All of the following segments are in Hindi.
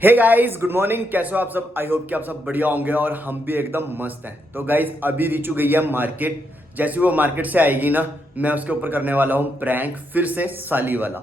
Hey guys, good morning. कैसे हो आप सब? आई होप कि आप सब बढ़िया होंगे और हम भी एकदम मस्त हैं। तो गाइस, अभी रिचू गई है मार्केट। जैसे वो मार्केट से आएगी ना, मैं उसके ऊपर करने वाला हूँ प्रैंक, फिर से साली वाला।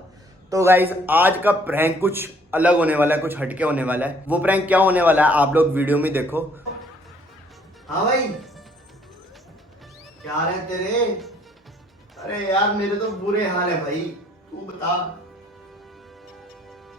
तो गाइस, आज का प्रैंक कुछ अलग होने वाला है, कुछ हटके होने वाला है। वो प्रैंक क्या होने वाला है आप लोग वीडियो में देखो। हाँ भाई, क्या हाल है तेरे? अरे यार, मेरे तो बुरे हाल है भाई, तू बता।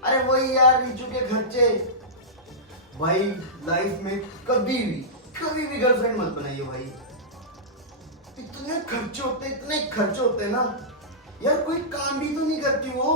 अरे वही यार, रिचू के खर्चे। भाई लाइफ में कभी भी गर्लफ्रेंड मत बनाइए भाई। इतने खर्चे होते हैं ना यार। कोई काम भी तो नहीं करती वो।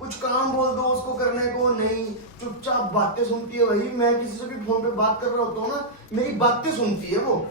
कुछ काम बोल दो उसको करने को, नहीं, चुपचाप बातें सुनती है भाई। मैं किसी से भी फोन पे बात कर रहा होता हूँ ना, मेरी बातें सुनती है वो।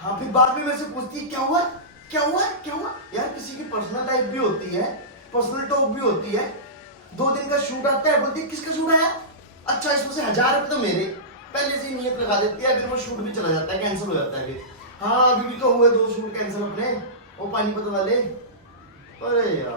हाँ, फिर बाद में मेरे से पूछती है क्या हुआ क्या हुआ क्या हुआ। यार किसी की पर्सनल लाइफ भी होती है, पर्सनल टॉक भी होती है। 2 दिन का शूट आता है, बोलती है किसका शूट आया? अच्छा, इसमें से 1000 रुपए तो मेरे। पहले से ही नियत लगा देती है, फिर वो शूट भी चला जाता है, कैंसिल हो जाता है फिर। हाँ, अभी भी तो हुए 2 शूट कैंसिल अपने, वो पानीपत वाले। अरे यार,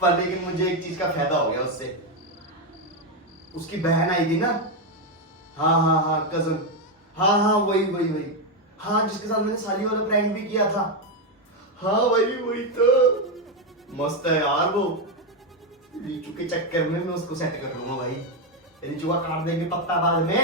पर लेकिन मुझे एक चीज का फायदा हो गया उससे। उसकी बहन आई थी ना। हाँ, कजन। हाँ, वही। हाँ, जिसके साथ मैंने साली वाला प्रैंक भी किया था। हाँ वही तो। मस्त है यार वो। रीचू के चक्कर में मैं उसको सेट कर लूंगा भाई। रीचू का काट देंगे पत्ता बाद में।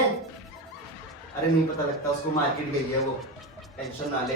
अरे नहीं पता लगता, उसको मार्केट गई है वो, टेंशन ना ले।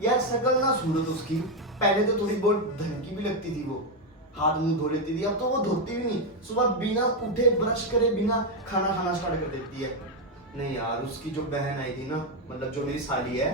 यार शकल ना सूरत उसकी, पहले तो थोड़ी बहुत धमकी भी लगती थी वो। हाथ मुंह धो लेती थी, अब तो वो धोती भी नहीं। सुबह बिना उठे ब्रश करे बिना खाना खाना स्टार्ट कर देती है। नहीं यार, उसकी जो बहन आई थी ना, मतलब जो मेरी साली है,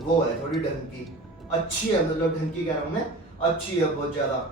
वो है थोड़ी ढंगी। अच्छी है, मतलब ढंगी कह रहा हूँ मैं, अच्छी है बहुत ज्यादा।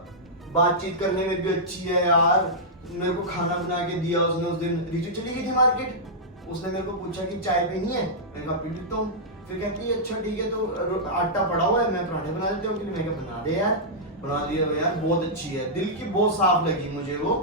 बातचीत करने में भी अच्छी है यार। मेरे को खाना बना के दिया उसने उस दिन। रीचू चली गई थी मार्केट, उसने मेरे को पूछा कि चाय पीनी है, मैंने कहा पी लेता हूँ। फिर कहती है अच्छा ठीक है, तो आटा पड़ा हुआ है, मैं पराठे बना देती हूँ। मैं कहा बना दे यार। बना दिया यार, बहुत अच्छी है, दिल की बहुत साफ लगी मुझे वो।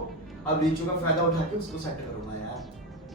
अब रीचू का फायदा उठा के उसको सेट करूंगा यार।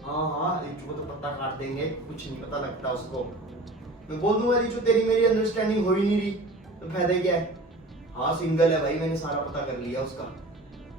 हाँ, रीचू को तो पत्ता काट देंगे, कुछ नहीं पता लगता उसको। मैं बोल दूंगा रीचू तेरी मेरी अंडरस्टैंडिंग हो ही नहीं रही, तो फायदा क्या है। हाँ, सिंगल है भाई, मैंने सारा पता कर लिया उसका।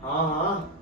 हाँ,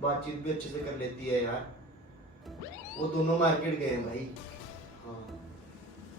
बातचीत भी अच्छे से कर लेती है यार। वो दोनों मार्केट गए हैं भाई। हाँ,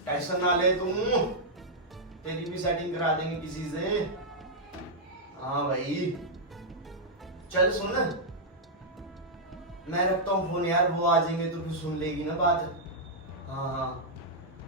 टेंशन ना ले तुम, तेरी भी सेटिंग करा देंगे किसी से। हाँ भाई, चल सुन, मैं रखता हूँ फोन यार, वो आ जाएंगे तो फिर सुन लेगी ना बात। हाँ,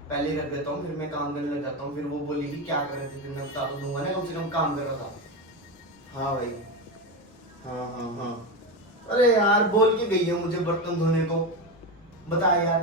पहले ही रख देता हूँ, फिर मैं काम करने लग जाता हूँ। फिर वो बोलेगी क्या कर रहे थे, फिर मैं बता तो दूंगा ना, कम से कम काम कर रहा था। हाँ भाई, हाँ। अरे यार, बोल के गई है मुझे बर्तन धोने को। बता यार,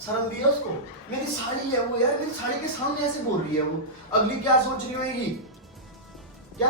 शर्म भी है उसको? मेरी साड़ी है वो यार, मेरी साड़ी के सामने ऐसे बोल रही है वो। अगली क्या सोच रही होगी क्या?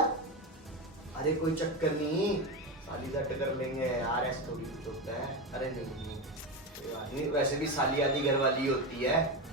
अरे कोई चक्कर नहीं, साली सेट कर लेंगे यार, ऐसे थोड़ी कुछ होता है। अरे नहीं, वैसे भी साली आधी घर वाली होती है।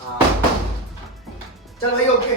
हाँ चल भाई, ओके।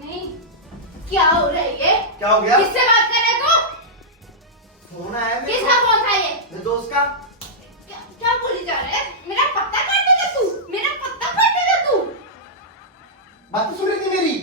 नहीं, क्या हो रहा है ये? क्या हो गया? किससे बात कर रहे हो? फोन आया मेरे किसका फोन था ये? मेरे दोस्त का। क्या बोली जा रहा है? मेरा पत्ता काटेगा तू? मेरा पत्ता काटेगा तू? बात तो सुन रही थी मेरी।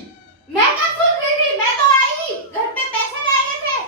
मैं कब सुन रही थी? मैं तो आई, घर पे पैसे लाए गए थे।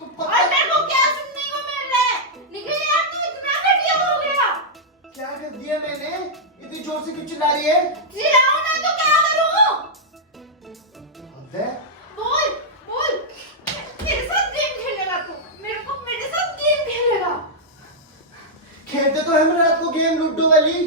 तो और मेरे को क्या सुनने को मिल रहा है? निकल यार, तू इतना घटिया हो गया। क्या कर दिया मैंने? इतनी जोर से क्यों चिल्ला रही है? चिल्लाओ ना तो क्या करूं? बोल। मेरे साथ गेम खेलेगा तू? मेरे साथ गेम खेलेगा? खेलते तो हम रात को गेम, लूडो वाली,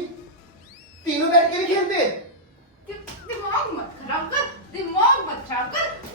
तीनों बैठ के भी खेलते। दिमाग मत खराब कर।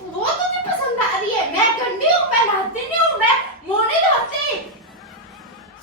वो तुझे पसंद आ रही है। मैं गंदी हूँ, मैं नहाती नहीं हूँ, मैं मुंह नहीं धोती।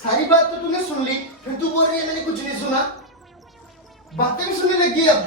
सारी बात तो तूने सुन ली, फिर तू बोल रही है मैंने कुछ नहीं सुना। बातें भी सुनने लगी अब।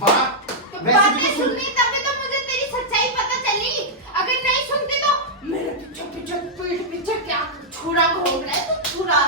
वाह, तो वैसे भी बातें तो सुन। सुननी, तभी तो मुझे तेरी सच्चाई पता चली। अगर नहीं सुनती तो मेरे पीछे पीठ पीछे क्या छुरा घूम रहा है तू? छुरा,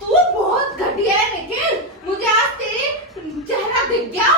तू बहुत घटिया है निखिल। मुझे आज तेरी चेहरा दिख गया।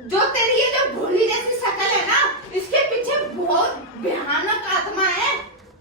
जो तेरी ये जो भोली जैसी शक्ल है ना, इसके पीछे बहुत भयानक आत्मा है।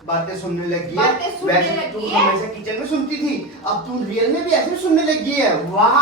बातें सुनने लगी बातें है। सुनने वैसे लगी तू है। हमेशा किचन में सुनती थी, अब तू रियल में भी ऐसे सुनने लगी है। वाह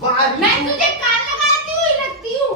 वाह, मैं तुझे कान लगाती हुई लगती हूँ?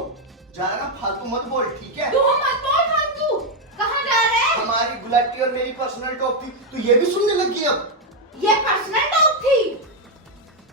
ज्यादा फालतू मत बोल, ठीक है? तू मत बोल फालतू। पर्सनल टॉक थी, तू ये भी सुनने लगी अब? ये पर्सनल टॉक थी,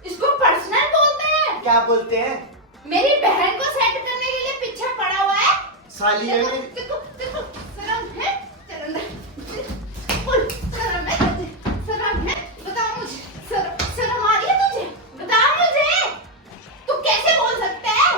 इसको पर्सनल बोलते हैं। क्या बोलते हैं? मेरी बहन को सेट करने के लिए पीछे पड़ा हुआ है। साली है मेरी। देखो देखो, शर्म है? चल अंदर। बोल, शर्म है तुझे? शर्म है? बता मुझे, शर्म आ रही है तुझे? बता मुझे, तू कैसे बोल सकता है?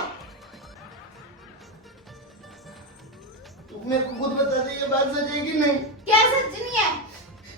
तू मेरे को खुद बता दे, ये बात सच है कि नहीं? क्या सच नहीं है?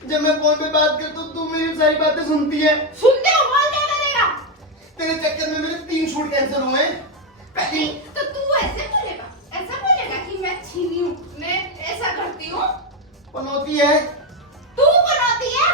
जब मैं फोन पे बात करता हूँ तू मेरी सारी बातें सुनती है। सुनते हो, बोल क्या करेगा? तेरे चक्कर में मेरे 3 शूट कैंसिल हुए। नहीं, तो तू ऐसे बोलेगा कि मैं छीनी हूँ, मैं ऐसा करती हूँ? पनौती है। तू बनाती है?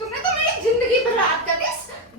तुमने तो मेरी जिंदगी बर्बाद कर दी,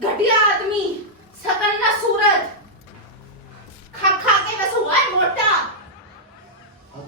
घटिया आदमी, शकल ना सूरत, खा खा के बस हुआ है मोटा।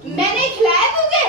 मैंने खिलाया तुझे,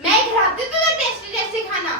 मैं खिलाती तुझे टेस्टी टेस्टी खाना,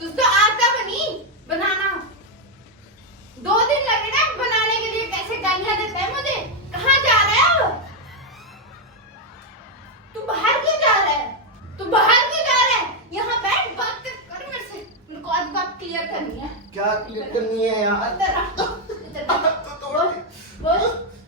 तुझ तो आता बनी बनाना। 2 दिन लगे ना बनाने के लिए, कैसे गालियां देता है मुझे। कहाँ जा रहा है अब? तू बाहर क्यों जा रहा है? तू बाहर क्यों जा रहा है? यहाँ बैठ, बात कर मेरे से, मेरे को आज बात क्लियर करनी है। क्या क्लियर करनी है यार? इधर आ, इधर आ।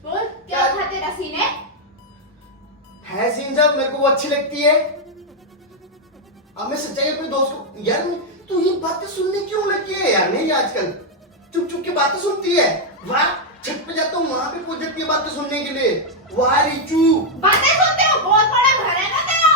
बोल क्या था तेरा सीन है? सीन जब मेरे को वो अच्छी लगती है। अब मैं सच्चाई अपने दोस्त को, यार तू ये बातें सुनने क्यों लगी है यार? नहीं आजकल चुप चुप के बातें सुनती है। वाह, छत पे जाता हूँ वहां पे पहुंच जाती है बातें सुनने के लिए। वाह रिचू, बातें सुनते हो? बहुत बड़ा घर है ना तेरा,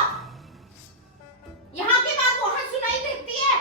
यहाँ की बात वहां सुनाई देती है।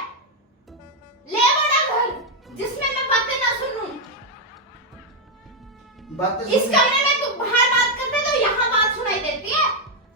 ले बड़ा घर जिसमें मैं बातें ना सुनूं। बातें इस कमरे में तू बाहर बात करते तो यहाँ बात सुनाई देती है,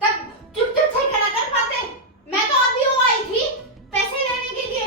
तब चुप चुप से करा कर बातें। मैं तो अभी वो आई थी पैसे लेने के लिए,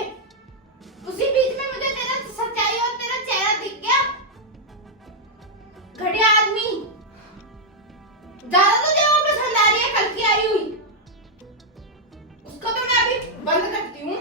उसी बीच में मुझे तेरा सच्चाई और तेरा चेहरा दिख गया। घटिया आदमी, ज्यादा तुझे वो पसंद आ रही है कल की आई हुई, उसको तो मैं अभी बंद करती हूँ।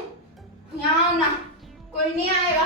यहाँ ना कोई नहीं आएगा,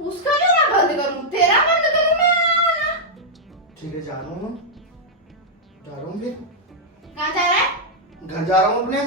उसका क्यों ना बंद करूं, तेरा बंद करूं मैं ना। ठीक है, जा रहा हूँ, जा रहा हूँ। फिर कहाँ जा रहा है? घर जा रहा हूँ अपने।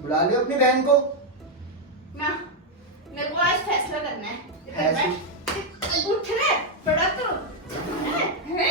बुला लियो अपनी बहन को। ना, मेरे को आज फैसला करना है। फैसला? उठ रे बड़ा तू हैं?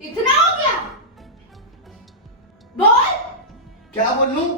इतना हो गया? बोल। क्या बोलूं?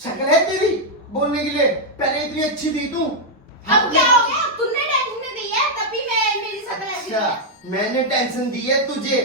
शक्ल है तेरी बोलने के लिए? पहले इतनी अच्छी थी तू। अब क्या हो गया? तूने टेंशन दी है तभी मैं मेरी शक्ल ऐसी है। अच्छा, मैंने टेंशन दी है तुझे।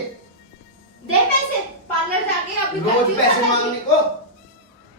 दे पैसे, पार्लर जाके अभी रोज पैसे मांगने को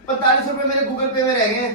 45 रुपए मेरे गूगल पे में रह गए।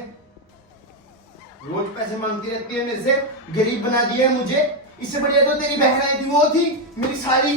रोज पैसे मांगती रहती है मेरे से, गरीब बना दिया है मुझे। इससे बढ़िया तो तेरी बहन आई थी, वो थी मेरी साली।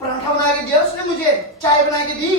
पराठा बना के दिया उसने मुझे, चाय बना के दी।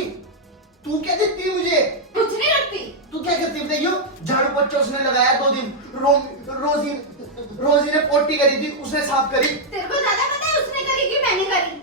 तू क्या देती है मुझे? कुछ नहीं रखती। तू क्या करती बताइयो? झाड़ू पोछा उसने लगाया 2 दिन। रोजी ने पोटी करी थी, उसने साफ करी। तेरे को ज्यादा पता है उसने करी कि मैंने करी?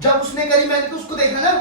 जब उसने करी मैंने तो उसको देखा ना।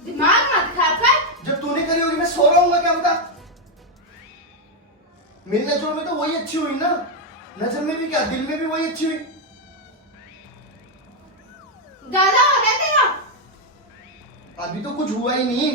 दिमाग मत खराब कर। जब तूने करी होगी मैं सो रहा हूँ, क्या पता? मेरी नजरों में तो वही अच्छी हुई ना। नजर में भी क्या, दिल में भी वही अच्छी हुई। ज्यादा हो गया तेरा। अभी तो कुछ हुआ ही नहीं,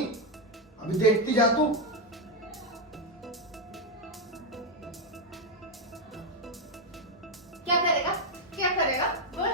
अभी देखती जा तू। क्या करेगा? क्या करेगा? बोल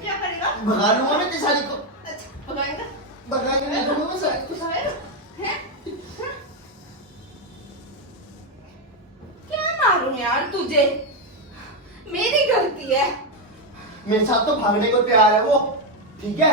क्या करेगा? भगा लूंगा मैं तेरी साली को। अच्छा, भगाएगा? भगा के नहीं दूंगा मैं साली को। भगाएगा? हैं? क्या मारूं यार तुझे? मेरी गलती है। मेरे साथ तो भागने को तैयार है वो, ठीक है?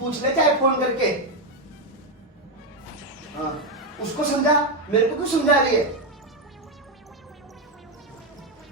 पूछ ले चाहे फोन करके। हाँ, उसको समझा, मेरे को क्यों समझा रही है?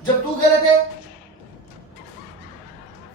जब तू गलत है,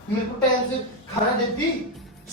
मेरे को टाइम से खाना देती।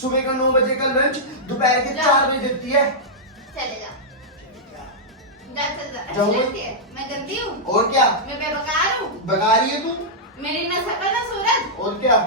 सुबह का 9 बजे का लंच, दोपहर के 4 बजे देती है। चले जा। जा चल जा। जाऊँ? अच्छी है। मैं गंदी हूँ? और क्या? मैं बेवकार हूँ? भगा रही है तू? मेरी ना शकल ना सूरत। और क्या?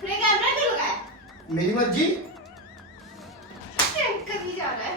फिर कैमरा क्यों लगाया? मेरी मर्जी। कभी जा रहा है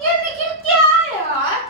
यार, लेकिन क्या है यार,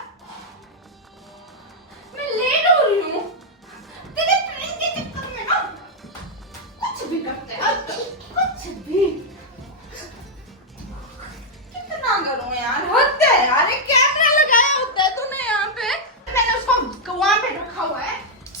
मैं लेट हो रही हूँ तेरे फ्रेंड के चक्कर में ना।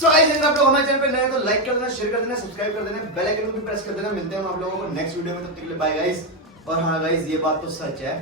सो गाइस अगर आप लोग हमारे चैनल पे नए हैं तो लाइक कर देना, शेयर कर देना, सब्सक्राइब कर देना, बेल आइकन को भी प्रेस कर देना। मिलते हैं हम आप लोगों को नेक्स्ट वीडियो में, तब तक के लिए बाय गाइस। और हाँ गाइस ये बात तो सच है,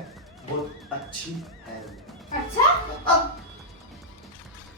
बहुत अच्छी है। अच्छा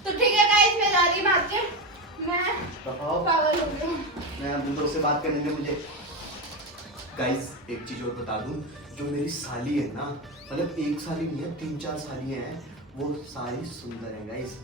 तो ठीक है गाइस, मैं जा रही मार्केट। मैं पागल हो गई। मैं अब दोस्तों से बात करने में मुझे गाइस एक चीज और बता दूं, जो मेरी साली है ना, मतलब एक साली नहीं है, 3-4 साली हैं, वो सारी सुंदर है गाइस।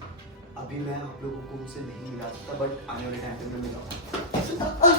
अभी मैं आप लोगों को उनसे नहीं मिला सकता, बट आने वाले टाइम पे मैं मिलाऊंगा।